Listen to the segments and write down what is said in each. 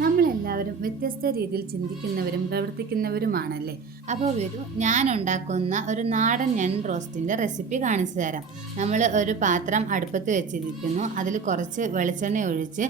നമ്മളെല്ലാവരും വ്യത്യസ്ത രീതിയിൽ ചിന്തിക്കുന്നവരും പ്രവർത്തിക്കുന്നവരുമാണല്ലേ. അപ്പോൾ ഞാൻ ഉണ്ടാക്കുന്ന ഒരു നാടൻ ഞണ്ട് റോസ്റ്റിൻ്റെ റെസിപ്പി കാണിച്ചു തരാം. നമ്മൾ ഒരു പാത്രം അടുപ്പത്ത് വെച്ചിരിക്കുന്നു. അതിൽ കുറച്ച് വെളിച്ചെണ്ണ ഒഴിച്ച്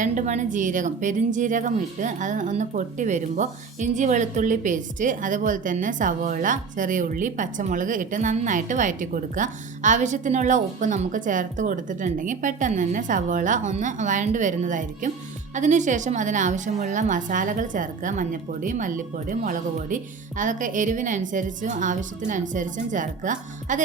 2 മണി ജീരകം, പെരുംജീരകം ഇട്ട് അത് ഒന്ന് പൊട്ടി വരുമ്പോൾ ഇഞ്ചി വെളുത്തുള്ളി പേസ്റ്റ്, അതുപോലെ തന്നെ സവോള, ചെറിയ ഉള്ളി, പച്ചമുളക് ഇട്ട് നന്നായിട്ട് വഴറ്റി കൊടുക്കുക. ആവശ്യത്തിനുള്ള ഉപ്പ് നമുക്ക് ചേർത്ത് കൊടുത്തിട്ടുണ്ടെങ്കിൽ പെട്ടെന്ന് തന്നെ സവോള ഒന്ന് വഴണ്ട് വരുന്നതായിരിക്കും. അതിനുശേഷം അതിനാവശ്യമുള്ള മസാലകൾ ചേർക്കുക. മഞ്ഞൾപ്പൊടി, മല്ലിപ്പൊടി, മുളക് പൊടി, അതൊക്കെ എരിവിനനുസരിച്ചും ആവശ്യത്തിനനുസരിച്ചും ചേർക്കുക. അത്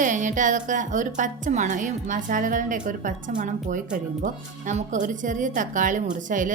കഴിഞ്ഞിട്ട് അതൊക്കെ ഒരു പച്ചമണം, ഈ മസാലകളുടെയൊക്കെ ഒരു പച്ചമണം പോയി കഴിയുമ്പോൾ നമുക്ക് ഒരു ചെറിയ തക്കാളി മുറിച്ച് അതിൽ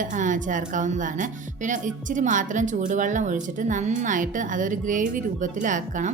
ചേർക്കാവുന്നതാണ്. പിന്നെ ഇച്ചിരി മാത്രം ചൂടുവെള്ളം ഒഴിച്ചിട്ട് നന്നായിട്ട് അതൊരു ഗ്രേവി രൂപത്തിലാക്കണം.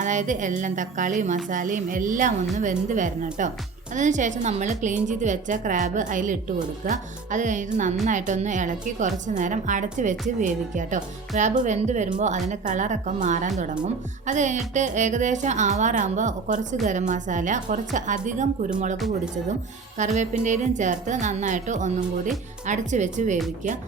അതായത് എല്ലാം തക്കാളിയും മസാലയും എല്ലാം ഒന്ന് വെന്ത് വരണം കേട്ടോ. അതിനുശേഷം നമ്മൾ ക്ലീൻ ചെയ്ത് വെച്ച ക്രാബ് അതിലിട്ട് കൊടുക്കുക. അത് കഴിഞ്ഞിട്ട് നന്നായിട്ടൊന്ന് ഇളക്കി കുറച്ച് നേരം അടച്ച് വെച്ച് വേവിക്കുക കേട്ടോ. ക്രാബ് വെന്ത് വരുമ്പോൾ അതിൻ്റെ കളറൊക്കെ മാറാൻ തുടങ്ങും. അത് കഴിഞ്ഞിട്ട് ഏകദേശം ആവാറാകുമ്പോൾ കുറച്ച് ഗരം മസാല, കുറച്ച് അധികം കുരുമുളക് പൊടിച്ചതും കറിവേപ്പിൻ്റെയും ചേർത്ത് നന്നായിട്ട് ഒന്നും കൂടി അടച്ച് വെച്ച് വേവിക്കുക.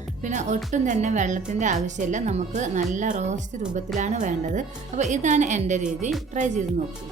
പിന്നെ ഒട്ടും തന്നെ വെള്ളത്തിൻ്റെ ആവശ്യമില്ല. നമുക്ക് നല്ല റോസ്റ്റ് രൂപത്തിലാണ് വേണ്ടത്. അപ്പോൾ ഇതാണ് എൻ്റെ രീതി. ട്രൈ ചെയ്ത് നോക്കൂ.